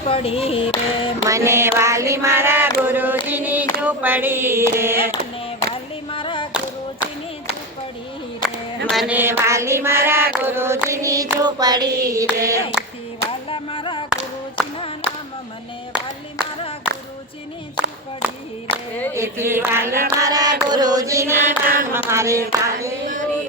ઝૂંપડી રે મને વાલી મારા ગુરુજીની ઝૂંપડી રે મને વાલી મારા ગુરુજીની ઝૂંપડી રે મને વાલી મારા ગુરુજીની ઝૂંપડી રે એથી વાલા મારા ગુરુજીના નામ મને વાલી મારા ગુરુજીની ઝૂંપડી રે એથી વાલા મારા ગુરુજીના નામ મારે વાલી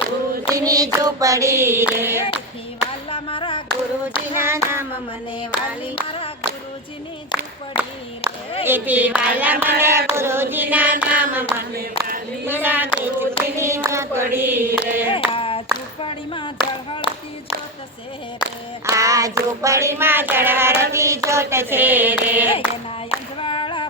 ગુરુજીની ઝૂંપડી રે એથી વાલા મારા ગુરુજીના નામ મને વાલી મારા ગુરુજીની ઝૂંપડી રે એથી વાલા મારા ગુરુજીના નામ મને વાલી મારા ગુરુજીની ઝૂંપડી રે આ ઝૂંપડીમાં ઝળહળતી જોત છે રે આ ઝૂંપડીમાં ચઢાડતી જોત છે રે એના અંજવાળા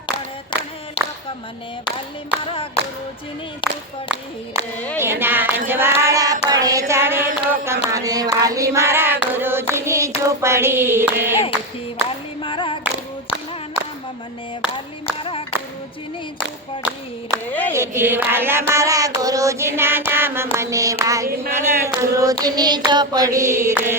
પડે ત્રણે લોક મને વાલી મારા ગુરુજીની ઝૂંપડી રે એના અંજવાળા પડે જાણે લોક મને વાલી મારા ગુરુજીની ઝૂંપડી રે એથી વાલી મારા ગુરુજીના નામ મને વાલી મારા ગુરુજીની ઝૂંપડી રે એથી વાલા મારા ગુરુજીના નામ મને વાલી મારા ગુરુજીની ઝૂંપડી રે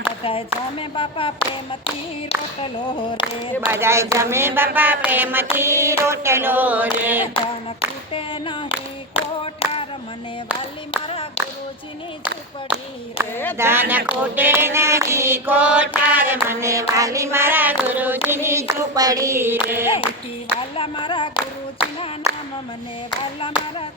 બધાય જમે બાપા પ્રેમથી રોટલો રે બધાય જમે બાપા પ્રેમથી રોટલો રે ધન ખૂટે નહીં કોઠાર મને વાલી મારા ગુરુજીની ઝૂંપડી રે ધન ખૂટે નહીં કોઠાર મને વાલી મારા ગુરુજીની ઝૂંપડી રે એથી વાલા મારા ગુરુજીના નામ મને વાલા મારા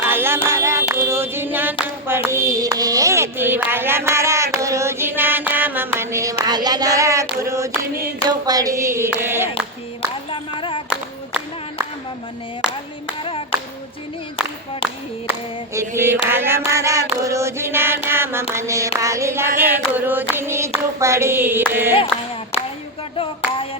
વાલા મારા ગુરુજીના ઝૂંપડી રે એથી વાલા મારા ગુરુજીના નામ મને વાલા મારા ગુરુજીની ઝૂંપડી રે એથી વાલા મારા ગુરુજીના નામ મને વાલી મારા ગુરુજીની ઝૂંપડી રે એથી વાલા મારા ગુરુજીના નામ મને વાલી લાગે ગુરુજીની ઝૂંપડી રે આયા કળિયુગ ડોકાય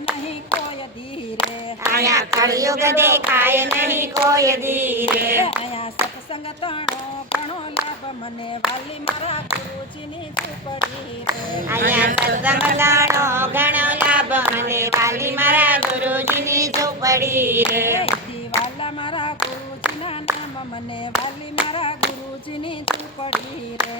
નહીં કોઈ ધીરે આયા કળિયુગ દેખાય નહીં કોઈ ધીરે આયા સત્સંગ તણો ઘણો લાભ મને વાલી મારા ગુરુજીની ઝૂંપડી રે અહીંયા સત્સંગ દાડો ઘણો લાભ મને વાલી મારા ગુરુજીની ઝૂંપડી રે એથી વાલા મારા ગુરુજીના નામ મને વાલી મારા ગુરુજીની ઝૂંપડી રે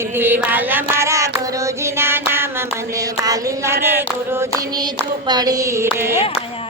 એથી વાલા મારા ગુરુજીના નામ મને વાલી લાગે ગુરુજીની ઝૂંપડી રે આયા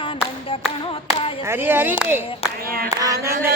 આનંદ ઘણો થાય હરી હરી આનંદ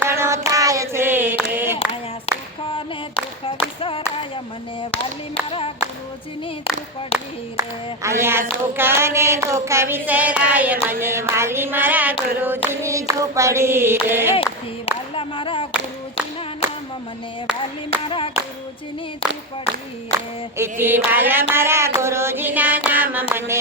ઘણો થાય છે રે આયા સુખ ને દુઃખ વિસરાય મને વાલી મારા ગુરુજીની ઝૂંપડી રે અહીંયા સુખ ને દુઃખ વિસરાય મને વાલી મારા ગુરુજીની ઝૂંપડી રે એથી વાલા મારા ગુરુજીના નામ મને વાલી મારા ગુરુજીની ઝૂંપડી રે એથી વાલા મારા ગુરુજીના નામ મને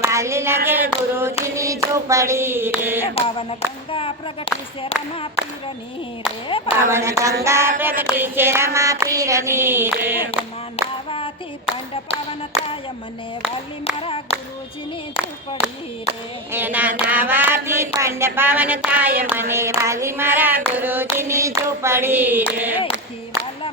વાલી લાગે ગુરુજીની ઝૂંપડી રે પાવન ગંગા પ્રગટી છે રમા પીરની રે પાવન ગંગા પ્રગટી છે રમા પીરની રે એના નાવાથી પંડ પાવન થાય મને વાલી મારા ગુરુજીની ઝૂંપડી રે એના નાવાથી પંડ પાવન થાય મને વાલી મારા ગુરુજીની ઝૂંપડી રે એથી વાલા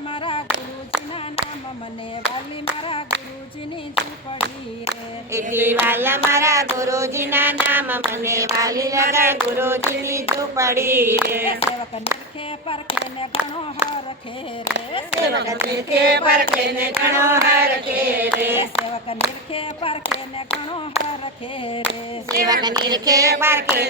મારા ગુરુજીના નામ મને વાલી મારા ગુરુજીની ઝૂંપડી રે એથી વાલા મારા ગુરુજીના નામ મને વાલી લાગે ગુરુજીની ઝૂંપડી રે સેવક નિરખે પરખે ને ઘણો હરખે રે સેવક નિરખે પરખે ને ઘણો હરખે રે સેવક નિરખે પરખે ને ઘણો હરખે રે સેવક નિરખે પરખે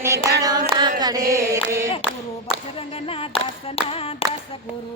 ને ઘણો હરખે રે ગુરુ બજરંગના દાસના દાસ ગુરુ